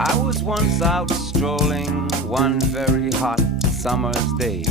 I was once out strolling one very hot summer's day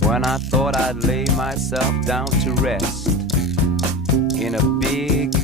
when I thought I'd lay myself down to rest in a big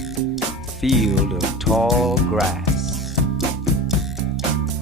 field of tall grass.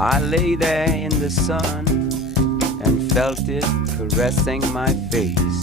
I lay there in the sun and felt it caressing my face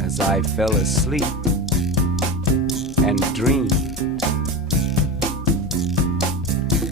as I fell asleep and dreamed.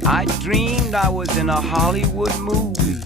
I dreamed I was in a Hollywood movie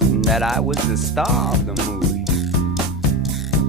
and that I was the star of the movie.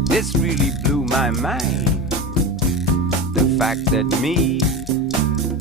This really blew my mind. The fact that me,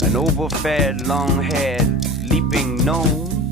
an overfed, long-haired, leaping gnome,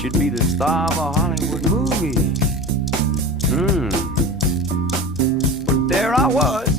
should be the star of a Hollywood movie. But there I was,